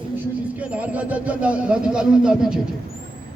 სიმშვიდისკენ არ გადადგა რადიკალური ნაბიჯები.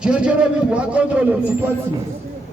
ჯერჯერობით ვაკონტროლებთ სიტუაციას,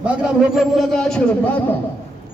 მაგრამ როგორ უნდა გააჩეროთ მამა,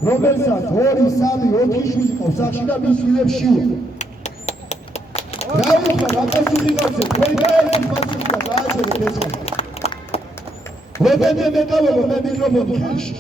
რომელსაც 2, 3, 4 შვილი ყავს სახში და მის შვილებს შივა. რა ვიქნა, რა პასუხი გავცეთ, თქვენ გაერთით პასუხი და გააჩერეთ ეს ხალხი. როდესაც მეკავებო მე მიკროფონი ხელში,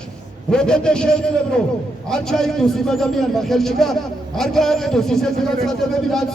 როდესაც შეიძლება რომ არ ჩაიგდოს იმ ადამიანმა ხელში და არ გააკეთოს ისეთი განცხადებები, რაც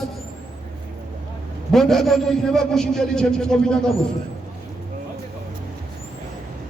მონადონი იქნება გუშინჯელი ჩემს წყობიდან გამოსვლა.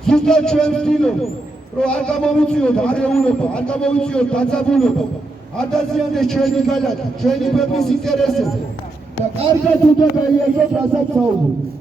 ზუსტად ჩვენ ვთქვით, რომ არ გამოვიწიოთ არეულობა, არ გამოვიწიოთ დაძაბულობა, არ დაზიანდეს ჩვენი ქალაქი, ჩვენი ქვეყნის ინტერესები და კარგად უნდა გაიაზროთ, რასაც საუბრობთ.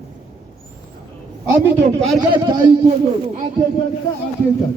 ამიტომ კარგად გაიგონოთ აქედან და აქედან.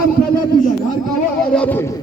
ამ ქალაქიდან არ გავა არაფერი.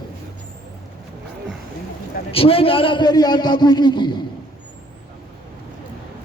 ჩვენ არაფერი არ დაგვიგია.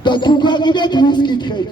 და თუ გაგიდეთ ვის კითხეთ.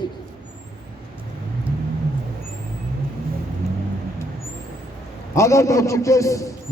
აღარ დავჭირდეს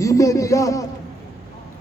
იმედია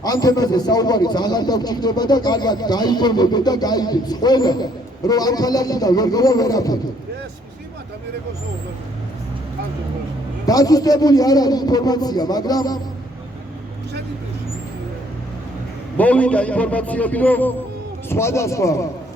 ამ თემაზე საუბარიც აღარ დავჭირდება და კარგად გაიგონებთ და გაიგეთ ყველა რომ ამ ქალაქიდან ვერ გავა ვერაფერი. დაზუსტებული არ არის ინფორმაცია, მაგრამ მოვიდა ინფორმაციები, რომ სხვადასხვა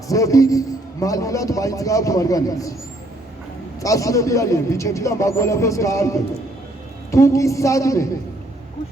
გზებით მალულად მაინც გააქვთ მარგანეცი. წასულები არიან ბიჭები და მაგ ყველაფერს გაარკვევთ. თუ კი სადმე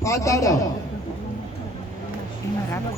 პატარა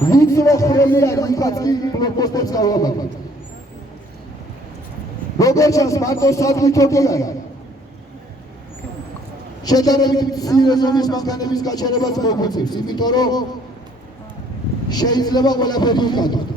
ვიწრო ხელი არის იქაც კი პროპოსტებს გავაბაგოთ. როგორც ჩანს მარტო სადმითო კი არა. შედარებით მცირე ზომის მანქანების გაჩერებაც მოგვიწევს, იმიტომ რომ შეიძლება ყველაფერი იკადოთ.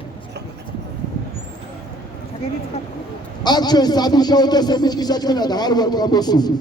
აქ ჩვენ საბუშაო და სემიჩკის საჭმელად არ ვართ გამოსული.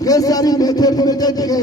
დღეს არის მე-11 დღე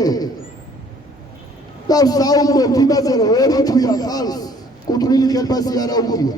და ვსაუბრობთ იმაზე, რომ 2 თვეა ხალხს კუთვნილი ხელფასი არ აუღია.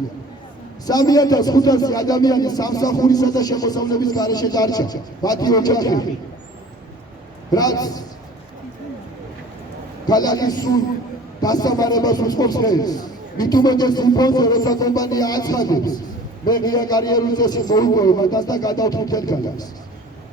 3500 ადამიანი სამსახურისა და შემოსავლების გარეშე დარჩა, მათი ოჯახები. რაც ქალაქის სულ დასამარებას უწყობს ხელს. მით უმეტეს იმ ფონზე, როცა კომპანია აცხადებს, მე ღია კარიერული წესი მოუპოვებ მას და გადავთვალ მთელ ქალაქს.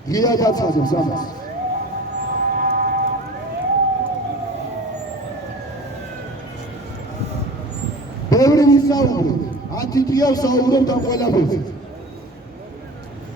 ღიად აცხადებს ამას. ბევრი ვისაუბრებ, 10 დღეა ვსაუბრობ ამ ყველაფერზე.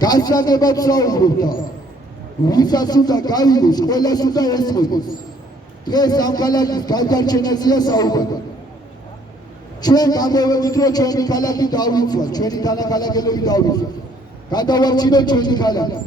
განსაკუთრებად ვსაუბრობ და ვისაც უნდა გაიგოს, ყველას უნდა ესწროს. დღეს ამ ქალაქის გადარჩენაზეა საუბარი. ჩვენ გამოვედით, რომ ჩვენი ქალაქი დავიცვათ, ჩვენი თანახმადებლები დავიცვათ. გადავარჩინოთ ჩვენი ქალაქი.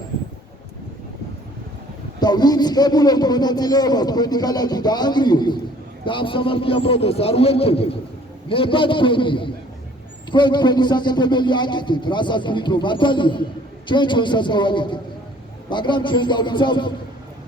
და ვინც ღებულობთ მონაწილეობას თქვენი ქალაქი დაანგრიოს და ამ სამართლიან პროტესტს არ უერთებთ, ნება თქვენია. თქვენ თქვენი საკეთებელი აკეთეთ, რასაც თვლით რომ მართალია, ჩვენ ჩვენსაც გავაკეთებთ. მაგრამ ჩვენ გავიცავთ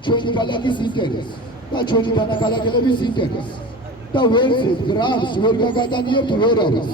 ჩვენი ქალაქის ინტერესს და ჩვენი თანახმადებლების ინტერესს და ვერცეთ გრამს ვერ გაგატანიებთ ვერავის.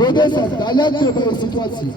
როდესაც დალაგდება ეს სიტუაცია,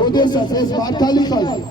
როდესაც ეს მართალი ხალხი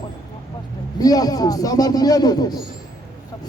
მიაღწევს სამართლიანობას,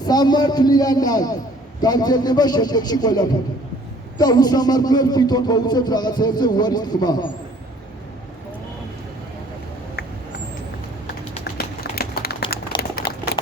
სამართლიანად გამჭირდება შედეგში ყველაფერი და უსამართლოებს თვითონ მოუწევთ რაღაცეებზე უარის თქმა.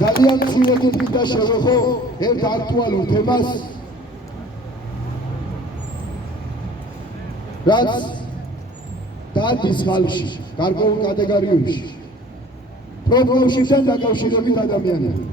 ძალიან მცირე მინდა შევეხო ერთ აქტუალურ თემას, რაც დადის ხალხში, გარკვეულ კატეგორიებში, პროფკავშირთან დაკავშირებით ადამიანები.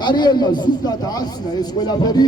კარიერმა ზუსტად ახსნა ეს ყველაფერი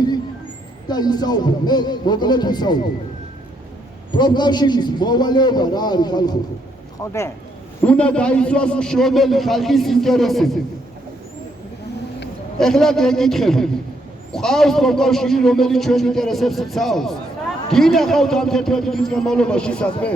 და ისაუბრა, მე მოკლედ ვისაუბრე. პროფკავშირის მოვალეობა რა არის ხალხო? ხოდე. უნდა დაიცვას მშრომელი ხალხის ინტერესები. ეხლა გეკითხები, ყავს პროფკავშირი, რომელიც ჩვენ ინტერესებს იცავს? გინახავთ ამ 11 წლის განმავლობაში სადმე?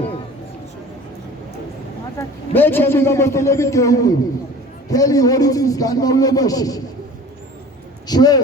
მე ჩემი გამოცდილებით გეუბნები, მთელი 2 წლის განმავლობაში ჩვენ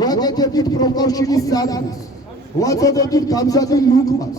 ვაკეთებდით პროფკავშირის საქმეს, ვაწოდებდით გამზადებულ ლუკმას.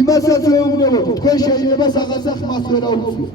იმასაც ვეუბნებოდ, თქვენ შეიძლება რაღაცა ხმას ვერ აუწიოთ.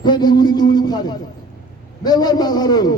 თქვენ იურიდიული მხარეთ. მე ვარ მაღაროელი.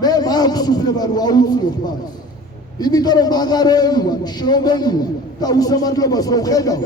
მე მაქვს უფლება რომ აუწიო ხმას. იმიტომ რომ მაღაროელი ვარ, შრომელი ვარ და უსამართლობას რომ ხედავ,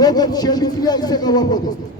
როგორც შემიძლია ისე გავაპროტესტებ.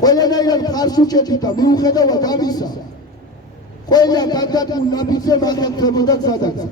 ყველანაირად მხარს უჭერდით და მიუხედავად ამისა, ყველა გადადგმულ ნაბიჯზე მახერხებოდა გზადაგზა.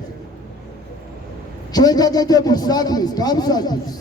ჩვენ გაკეთებულ საქმეს, გამსაჯულს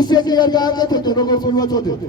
ისეთი არ გააკეთებდნენ, როგორც მივაწოდებთ.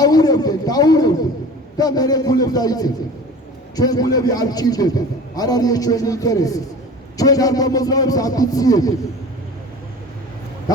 აურევდნენ, დაურევდნენ და მერე გულებს დაიწერდნენ. ჩვენ გულები არ გჭირდება, არ არის ეს ჩვენი ინტერესი. ჩვენ არ გამოძლევებს ამბიციები.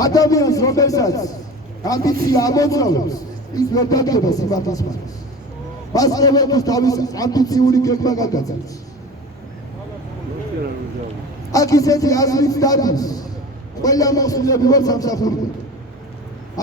ადამიანს რომელსაც ამბიცია ამოძრავებს, ის ვერ დადგება სიმართლის მარას. მას ყოველთვის თავის ამბიციური გეგმა გადაწერს. აქ ისეთი აზრით დადის, ყველა მოსულები ვარ სამსახურიდან.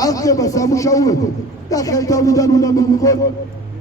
აღდგება სამუშაოები და ხელთავიდან უნდა მივიღოთ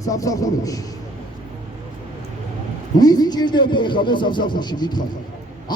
სამსახურებში. ვინ ჭირდება ეხლა მე სამსახურში მითხარ?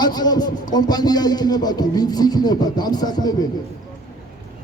აწყობს კომპანია იქნება თუ ვინც იქნება დამსახურებელი.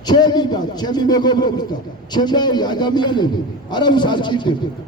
ჩემი და ჩემი მეგობრების და ჩემნაირი ადამიანები არავის არ ჭირდება.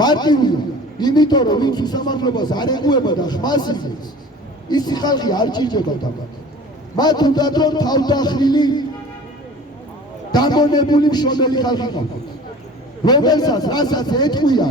მარტივია, იმიტომ რომ ვინც უსამართლობას არ ეგუება და ხმას იღებს, ისი ხალხი არ ჭირდება თამარ. მათ უნდათ რომ თავდახრილი დამონებული მშრომელი ხალხი ყავთ, რომელსაც რასაც ეთქვია,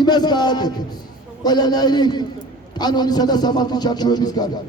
იმას გააკეთებს. ყველანაირი კანონისა და სამართლის ჩარჩოების გარდა.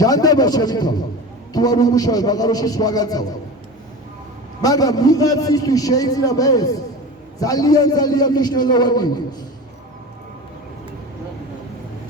ჯანდება შემითავა, თუ არ უმუშავე მაღაროში სხვა გაწავა. მაგრამ ვიღაცისთვის შეიძლება ეს ძალიან მნიშვნელოვანი იყოს.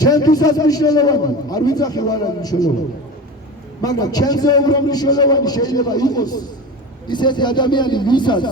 ჩემთვისაც მნიშვნელოვანი, არ ვიცახი ვარ არის მნიშვნელოვანი. მაგრამ ჩემზე უფრო მნიშვნელოვანი შეიძლება იყოს ისეთი ადამიანი, ვისაც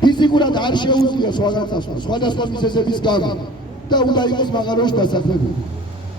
ფიზიკურად არ შეუძლია სხვა გაწასვლა, სხვადასხვა მიზეზების გამო და უნდა იყოს მაღაროში დასაქმებული.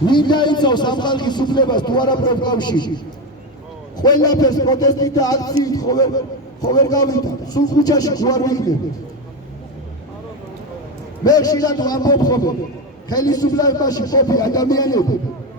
ვინ დაიცავს ამ ხალხის უფლებას თუ არა პროფკავშირი? ყველაფერს პროტესტით და აქციით ხო ვერ გავიტანთ, სულ ქუჩაში თუ არ ვიქნებით. მე ხშირად ვამბობ ხოლმე, ხელისუფლებაში ყოფი ადამიანები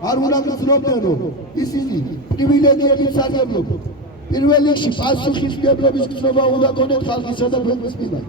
არ უნდა გრძნობდნენ, რომ ისინი პრივილეგიებით სარგებლობენ. პირველ რიგში პასუხისმგებლობის გრძნობა უნდა გქონდეთ ხალხისა და ქვეყნის მიმართ.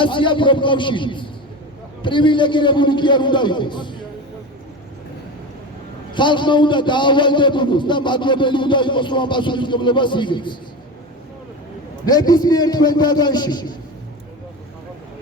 ასია პროფკავშირის პრივილეგირებული კი არ უნდა იყოს. ხალხმა უნდა დაავალდებულოს და მადლობელი უნდა იყოს, რომ ამ პასუხისმგებლობას იღებს. ნებისმიერ თქვენგანში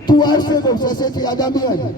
თუ არსებობს ესეთი ადამიანი,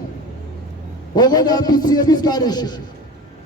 ოღონდ ამბიციების გარეშე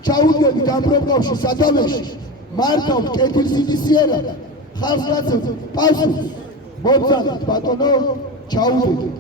ჩაუდგებით ამ პროფკავშირის სათავეში, მართავთ კეთილს იგისიერად, ხალხს გაცემთ პასუხს, მოგზავნით ბატონო, ჩაუდგებით.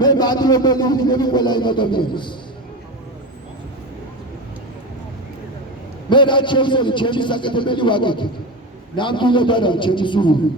მე მადლობელი ვიქნები ყველა იმ ადამიანს. მე რაც შევძელი ჩემი საკეთებელი ვაკეთებ. ნამდვილად არ არის ჩემი სურვილი,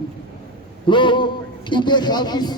რომ კიდე ხალხის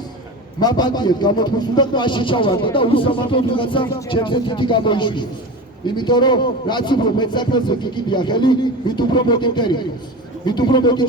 მაპატიეთ გამოთქმის უნდა კლასში ჩავარდო და უსამართლოდ ვიღაცა ჩემზე თითი გამოიშვიოს. იმიტომ რომ რაც უფრო მეცაქმელზე გიგებია ხელი, ვით უფრო მეტი მტერიქოს, ვით უფრო მეტი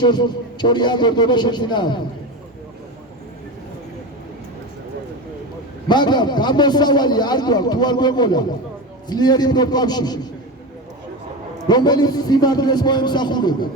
ჭორია გორდობა შეშინაა. მაგრამ გამოსავალი არ გვაქვს თუ არ გვეყოლა ძლიერი პროფკავშირი, რომელიც სიმართლეს მოემსახურება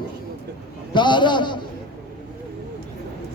და არა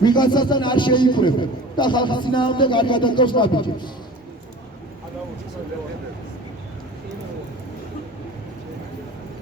ვიღაცასთან არ შეიკრება და ხალხის წინააღმდეგ არ გადადგოს ნაბიჯებს.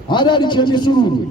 არ არის ჩემი სურვილი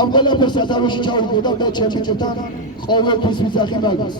ამ ყველაფერს სათავეში ჩავუდგე და ჩემი ჭრთან ყოველთვის ვიძახი მაგას.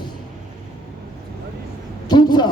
თუმცა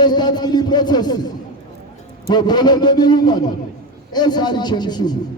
ეს დაწილი პროცესი რომ ბოლომდე მივიყვანო, ეს არის ჩემი სურვილი.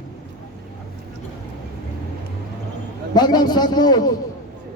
მაგრამ საკმაოდ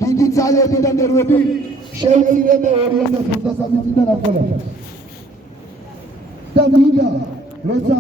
დიდი ძალები და ნერვები შეუძლია 2023 წლიდან ამ ყველაფერს. და მინდა როცა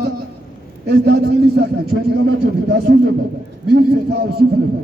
ეს დაწილი საქმე ჩვენი გამარჯვებით დასრულდება, მივცე თავს უფლება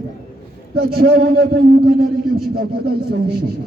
და ჩვეულებრივ უკან რიგებში დავდგა და ისე უშიშო.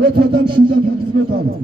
როცა დამშვიდად ვიგრძნო თავი.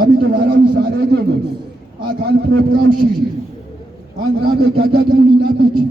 ამიტომ არავის არ ეგონოს აქ ან პროფკავშირი, ან რამე გადადგმული ნაბიჯი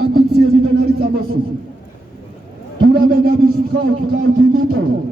ამბიციებიდან არის წამოსული. თუ რამე ნაბიჯს ვთხოვთ იმიტომ რომ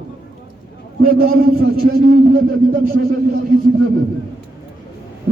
დავუცვათ ჩვენი უფლებები და მშრომელი ხალხის უფლებები,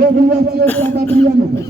რომ ვუახციოთ სამართლიანობას.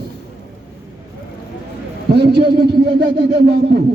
ბევრჯერ ვიტყვიან და კიდევ ვამბობ,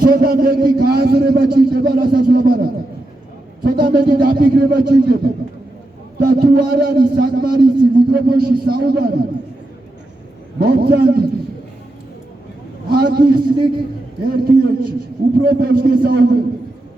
ცოტა მეტი გააზრება ჭირდება, რასაც ვლაპარაკობ. ცოტა მეტი დაფიქრება ჭირდება. და თუ არ არის საკმარისი მიკროფონში საუბარი, მოგწანდით. აგიხსნით ერთ-ერთში, უფრო ბევრს გესაუბრებ,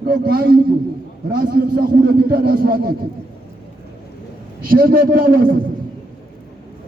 რომ გაიგო, რას ემსახურებით და რას ვაკეთებ. შემოგთავაზეთ,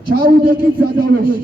ჩაუდექით სადავეში.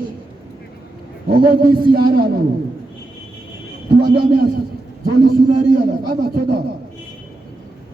ოღონდ ისი არ არა, თუ ადამიანს ძოლის უნარი არა, აბა ცოტა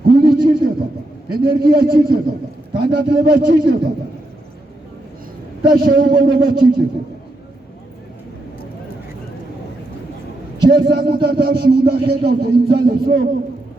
გული ჭირდება, ენერგია ჭირდება, განათლება ჭირდება და შეუპოვრება ჭირდება. შენ საკუთარ თავში უნდა ხედავ იმ ძალებს, რომ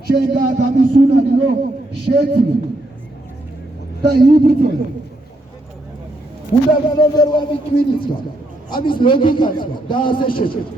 შენ გააგამის უნარი, რომ შეძლო და იბრძოლ. უნდა განვერო ამის ტვინიცკა, ამის ლოგიკაც და ასე შეჭრა.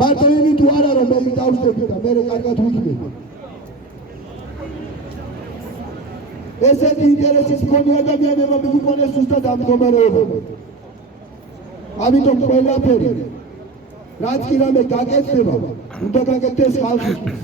მარტო იმით თუ არა რომ მე დავშტები და მე კარგად ვიქნები. ესეთი ინტერესის მქონე ადამიანებმა მიგვიყვანეს ზუსტად ამ მდგომარეობები. ამიტომ ყველაფერი რაც კი რამე გაკეთდება, უნდა გაკეთდეს ხალხისთვის,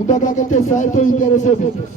უნდა გაკეთდეს საერთო ინტერესებისთვის.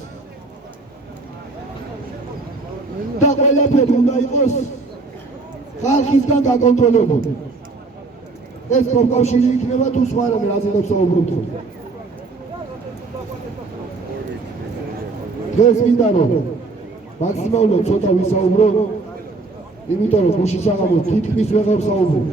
და ყველაფერი უნდა იყოს ხალხისგან გაკონტროლებული. ეს პროპორციული იქნება თუ სხვა რამე რაზეც საუბრობთ. დღეს მინდა რომ მაქსიმალურად ცოტა ვისაუბრო, იმიტომ რომ გუშინ საღამოს თითქმის ვეღარ საუბრობ.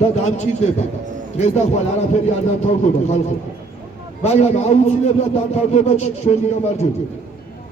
და დამჭირდება. დღეს და ხვალ არაფერი არ დამთავრდება ხალხო. მაგრამ აუცილებლად დამთავრდება ჩვენი გამარჯვება.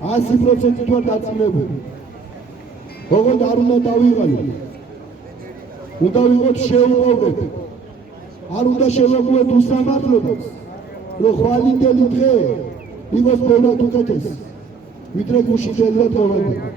100% ვარ დაწინებული. ოღონდ არ უნდა დავიღალოთ. უნდა ვიყოთ შეუპოვრები. არ უნდა შევაგუოთ უსამართლობას, რომ ხვალინდელი დღე იყოს ბევრად უკეთესი, ვიდრე გუშინდელი და დღევანდელი.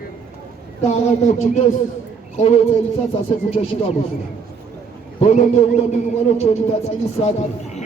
და აღარ გავჭირდეს ყოველ წელიწადს ასე ქუჩაში გამოსვლა. ბოლომდე უნდა მივიყვანოთ ჩვენი დაწყილის საათი.